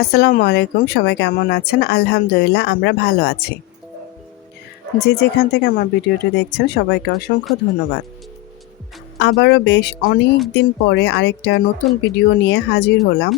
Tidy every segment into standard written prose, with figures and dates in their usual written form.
আসসালামু আলাইকুম। সবাই কেমন আছেন? আলহামদুলিল্লাহ আমরা ভালো আছি। যে যেখান থেকে আমার ভিডিওটি দেখছেন সবাইকে অসংখ্য ধন্যবাদ। আবারও বেশ অনেক দিন পরে আরেকটা নতুন ভিডিও নিয়ে হাজির হলাম।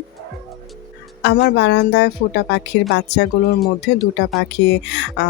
আমার বারান্দায় ফোটা পাখির বাচ্চাগুলোর মধ্যে ২ টা পাখি আ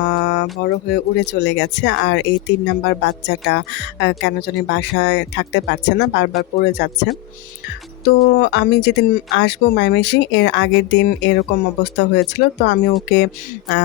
বড় হয়ে উড়ে চলে গেছে। আর এই ৩ নাম্বার বাচ্চাটা কেন জানি বাসায় থাকতে পারছে না, বারবার পড়ে যাচ্ছে। তো আমি যেদিন আসবো ময়মনসিং এর আগের দিন এরকম অবস্থা হয়েছিল। তো আমি ওকে আ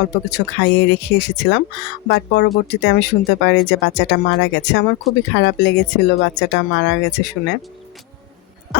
অল্প কিছু খাইয়ে রেখে এসেছিলাম। বাট পরবর্তীতে আমি শুনতে পারি যে বাচ্চাটা মারা গেছে। আমার খুবই খারাপ লেগেছিল বাচ্চাটা মারা গেছে শুনে।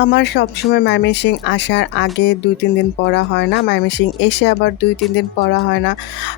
আমার সবসময় ময়মনসিং আসার আগে ২-৩ দিন পড়া হয় না। ময়মনসিং এসে আবার ২-৩ দিন পড়া হয় না।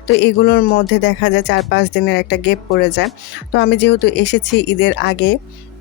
তো এগুলোর মধ্যে দেখা যায় ৪-৫ দিনের একটা গ্যাপ পড়ে যায়। তো আমি যেহেতু এসেছি ঈদের আগে,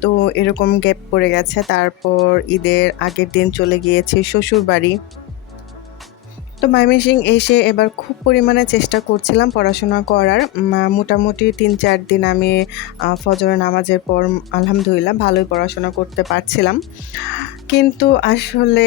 তো এরকম গ্যাপ পড়ে গেছে। তারপর ঈদের আগের দিন চলে গিয়েছি শ্বশুরবাড়ি। তো ময়মনসিং এসে এবার খুব পরিমাণে চেষ্টা করছিলাম পড়াশোনা করার। মোটামুটি ৩-৪ দিন আমি ফজরের নামাজের পর আলহামদুলিল্লাহ ভালোই পড়াশোনা করতে পারছিলাম। কিন্তু আসলে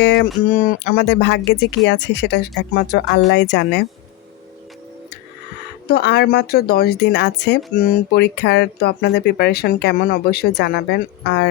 আমাদের ভাগ্যে যে কি আছে সেটা একমাত্র আল্লাহই জানে। তো আর মাত্র ১০ দিন আছে পরীক্ষার। তো আপনাদের প্রিপারেশন কেমন অবশ্যই জানাবেন। আর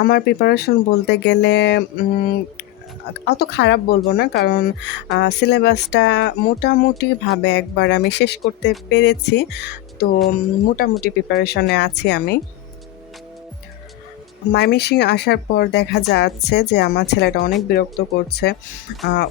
আমার প্রিপারেশন বলতে গেলে উম অত খারাপ বলব না, কারণ সিলেবাসটা মোটামুটিভাবে একবার আমি শেষ করতে পেরেছি। তো মোটামুটি প্রিপারেশনে আছি আমি। ময়মনসিং আসার পর দেখা যাচ্ছে যে আমার ছেলেটা অনেক বিরক্ত করছে।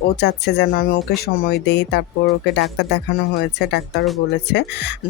ও চাচ্ছে যেন আমি ওকে সময় দেই। তারপর ওকে ডাক্তার দেখানো হয়েছে। ডাক্তারও বলেছে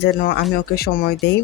যেন আমি ওকে সময় দেই।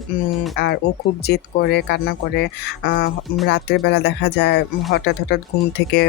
আর ও খুব জেদ করে, কান্না করে। আ রাতের বেলা দেখা যায় হঠাৎ ঘুম থেকে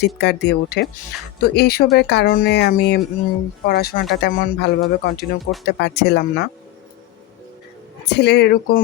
চিৎকার দিয়ে ওঠে। তো এইসবের কারণে আমি পড়াশোনাটা তেমন ভালোভাবে কন্টিনিউ করতে পারছিলাম না। ছেলের এরকম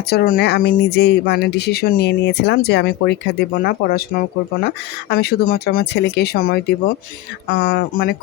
আচরণে আমি নিজেই ডিসিশন নিয়ে নিয়েছিলাম যে আমি পরীক্ষা দেব না, পড়াশোনাও করব না। আমি শুধুমাত্র আমার ছেলেকেই সময় দিব।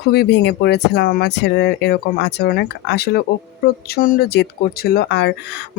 খুবই ভেঙে পড়েছিলাম আমার ছেলের এরকম আচরণে। আসলে ও প্রচণ্ড জেদ করছিল। আর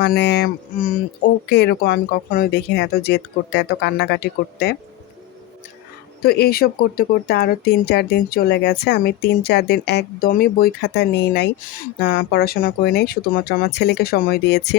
মানে ওকে এরকম আমি কখনোই দেখিনি এত জেদ করতে, এত কান্নাকাটি করতে। তো এইসব করতে আরও ৩-৪ দিন চলে গেছে। আমি ৩-৪ দিন একদমই বই খাতা নেই নাই, পড়াশোনা করি নাই। শুধুমাত্র আমার ছেলেকে সময় দিয়েছি।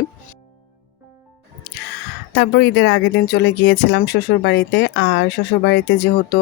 তারপর ঈদের আগের দিন চলে গিয়েছিলাম শ্বশুরবাড়িতে। আর শ্বশুরবাড়িতে যেহেতু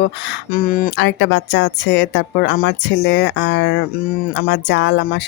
আরেকটা বাচ্চা আছে, তারপর আমার ছেলে আর আমার জাল, আমার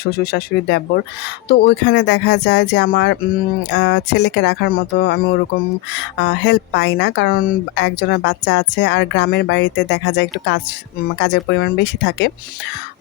শ্বশুর-শাশুড়ি, দেবর। তো ওইখানে দেখা যায় যে আমার ছেলেকে রাখার মতো আমি ওরকম হেল্প পাই না। কারণ একজনের বাচ্চা আছে আর গ্রামের বাড়িতে দেখা যায় একটু কাজের পরিমাণ বেশি থাকে।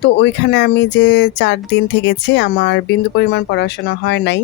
তো ওইখানে আমি যে ৪ দিন থেকেছি আমার বিন্দু পরিমাণ পড়াশোনা হয় নাই।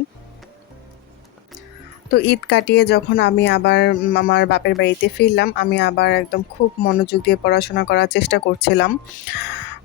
তো ঈদ কাটিয়ে যখন আমি আবার আমার বাপের বাড়িতে ফিরলাম, আমি আবার একদম খুব মনোযোগ দিয়ে পড়াশোনা করার চেষ্টা করছিলাম।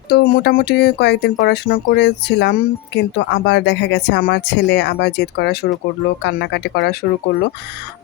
তো মোটামুটি কয়েকদিন পড়াশোনা করেছিলাম, কিন্তু আবার দেখা গেছে আমার ছেলে আবার জেদ করা শুরু করলো, কান্নাকাটি করা শুরু করলো।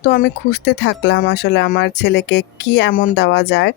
তো আমি খুঁজতে থাকলাম আসলে আমার ছেলেকে কি এমন দেওয়া যায়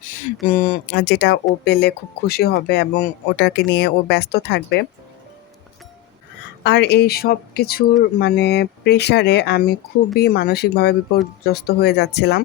উম যেটা ও পেলে খুব খুশি হবে এবং ওটাকে নিয়ে ও ব্যস্ত থাকবে। আর এই সবকিছুর প্রেশারে আমি খুবই মানসিকভাবে বিপর্যস্ত হয়ে যাচ্ছিলাম।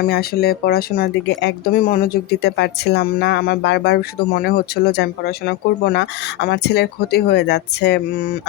আমি আসলে পড়াশোনার দিকে একদমই মনোযোগ দিতে পারছিলাম না। আমার বারবার শুধু মনে হচ্ছিল যে আমি পড়াশোনা করব না। আমার ছেলের ক্ষতি হয়ে যাচ্ছে।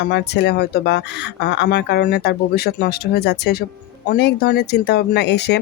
আমার ছেলে হয়তোবা আমার কারণে তার ভবিষ্যৎ নষ্ট হয়ে যাচ্ছে। এসব অনেক ধরনের চিন্তাভাবনা এসে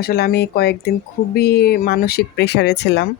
আসলে আমি কয়েকদিন খুবই মানসিক প্রেশারে ছিলাম।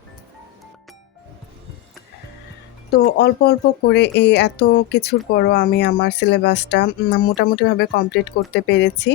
তো অল্প করে এই এত কিছুর পরও আমি আমার সিলেবাসটা মোটামুটিভাবে কমপ্লিট করতে পেরেছি।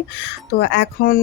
তো এখন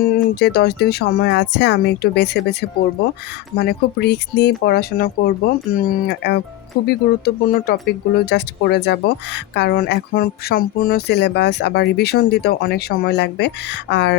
যে ১০ দিন সময় আছে আমি একটু বেছে পড়বো। খুব রিস্ক নিয়েই পড়াশোনা করব। খুবই গুরুত্বপূর্ণ টপিকগুলো জাস্ট পড়ে যাব। কারণ এখন সম্পূর্ণ সিলেবাস আবার রিভিশন দিতেও অনেক সময় লাগবে। আর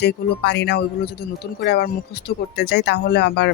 যেগুলো পারি না ওইগুলো যদি নতুন করে আবার মুখস্থ করতে যাই তাহলে আবার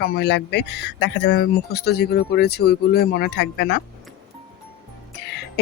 সময় লাগবে। দেখা যাবে আমি মুখস্থ যেগুলো করেছি ওইগুলোই মনে থাকবে না।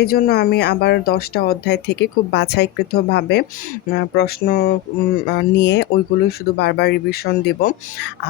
এজন্য আমি আবার ১০ টা অধ্যায় থেকে খুব বাছাইকৃতভাবে প্রশ্ন নিয়ে ওইগুলোই শুধু বারবার রিভিশন দিব।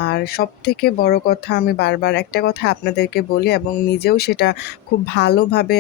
আর সবথেকে বড় কথা, আমি বারবার একটা কথা আপনাদেরকে বলি এবং নিজেও সেটা খুব ভালোভাবে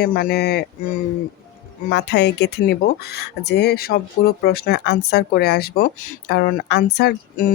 মাথায় গেঁথে নেব যে সবগুলো প্রশ্নের আনসার করে আসব, কারণ আনসার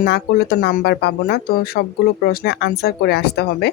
না করলে তো নাম্বার পাবো না। তো সবগুলো প্রশ্নের আনসার করে আসতে হবে,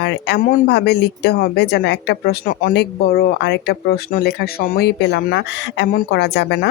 আর এমনভাবে লিখতে হবে যেন একটা প্রশ্ন অনেক বড়, আরেকটা প্রশ্ন লেখার সময়ই পেলাম না, এমন করা যাবে না।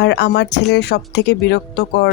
আর আমার ছেলের সবথেকে বিরক্তকর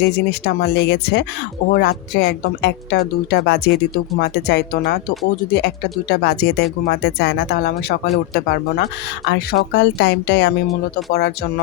যে জিনিসটা আমার লেগেছে, ও রাত্রে একদম ১টা ২টা বাজিয়ে দিত, ঘুমাতে চাইতো না। তো ও যদি ১টা ২টা বাজিয়ে দেয়, ঘুমাতে চায় না, তাহলে আমি সকালে উঠতে পারবো না। আর সকাল টাইমটাই আমি মূলত পড়ার জন্য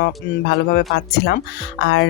ভালোভাবে পাচ্ছিলাম। আর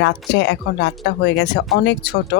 এখন রাতটা হয়ে গেছে অনেক ছোট,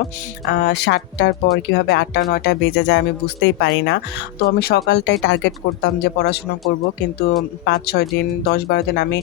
৭টার পর কীভাবে ৮টা ৯টা বেজে যায় আমি বুঝতেই পারি না। তো আমি সকালটাই টার্গেট করতাম যে পড়াশোনা করব, কিন্তু ৫-৬ দিন ১০-১২ দিন আমি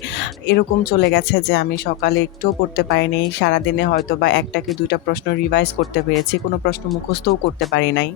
এরকম চলে গেছে যে আমি সকালে একটুও পড়তে পারিনি। সারাদিনে হয়তোবা ১টা কি ২টা প্রশ্ন রিভাইজ করতে পেরেছি, কোনো প্রশ্ন মুখস্থও করতে পারি নাই।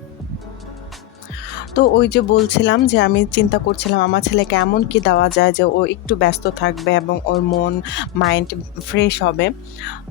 তো ওই যে বলছিলাম যে আমি চিন্তা করছিলাম আমার ছেলেকে এমন কি দেওয়া যায় যে ও একটু ব্যস্ত থাকবে এবং ওর মাইন্ড ফ্রেশ হবে।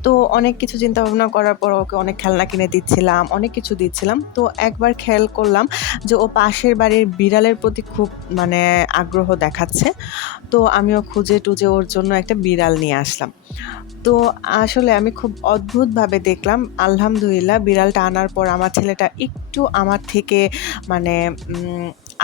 তো অনেক কিছু চিন্তা ভাবনা করার পর ওকে অনেক খেলনা কিনে দিচ্ছিলাম, অনেক কিছু দিচ্ছিলাম। তো একবার খেয়াল করলাম যে ও পাশের বাড়ির বিড়ালের প্রতি খুব আগ্রহ দেখাচ্ছে। তো আমিও খুঁজে টুজে ওর জন্য একটা বিড়াল নিয়ে আসলাম। তো আসলে আমি খুব অদ্ভুতভাবে দেখলাম, আলহামদুলিল্লাহ বিড়ালটা আনার পর আমার ছেলেটা একটু আমার থেকে মানে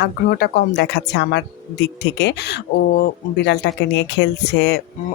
আগ্রহটা কম দেখাচ্ছে আমার দিক থেকে। ও বিড়ালটাকে নিয়ে খেলছে,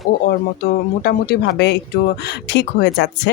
ও ওর মতো মোটামুটিভাবে একটু ঠিক হয়ে যাচ্ছে।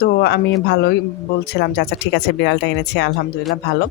তো আমি ভালোই বলছিলাম যে আচ্ছা ঠিক আছে, বিড়ালটা এনেছি আলহামদুলিল্লাহ ভালো।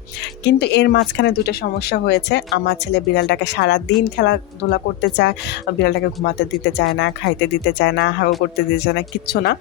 কিন্তু এর মাঝখানে ২টা সমস্যা হয়েছে। আমার ছেলে বিড়ালটাকে সারাদিন খেলাধুলা করতে চায়, বিড়ালটাকে ঘুমাতে দিতে চায় না, খাইতে দিতে চায় না, হাগু করতে দিতে চায় না, কিচ্ছু না।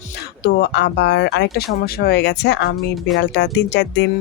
তো আবার আরেকটা সমস্যা হয়ে গেছে, আমি বিড়ালটা ৩-৪ দিন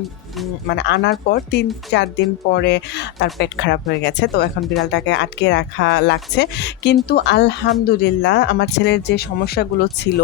আনার পর ৩-৪ দিন পরে তার পেট খারাপ হয়ে গেছে। তো এখন বিড়ালটাকে আটকে রাখা লাগছে। কিন্তু আলহামদুলিল্লাহ আমার ছেলের যে সমস্যাগুলো ছিল,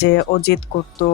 যে ও জেদ করতো,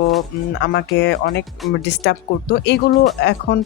আমাকে অনেক ডিস্টার্ব করতো, এগুলো এখন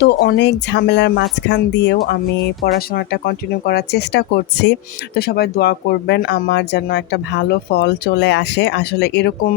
তো অনেক ঝামেলার মাঝখান দিয়েও আমি পড়াশোনাটা কন্টিনিউ করার চেষ্টা করছি। তো সবাই দোয়া করবেন আমার যেন একটা ভালো ফল চলে আসে। আসলে এরকম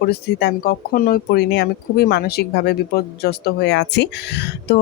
পরিস্থিতিতে আমি কখনোই পড়িনি। আমি খুবই মানসিকভাবে বিপর্যস্ত হয়ে আছি। তো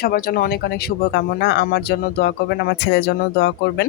সবার জন্য অনেক অনেক শুভকামনা। আমার জন্য দোয়া করবেন, আমার ছেলের জন্য দোয়া করবেন।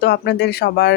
তো আপনাদের সবার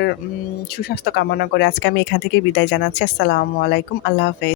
সুস্বাস্থ্য কামনা করে আজকে আমি এখান থেকেই বিদায় জানাচ্ছি। আসসালামু আলাইকুম। আল্লাহ হাফেজ।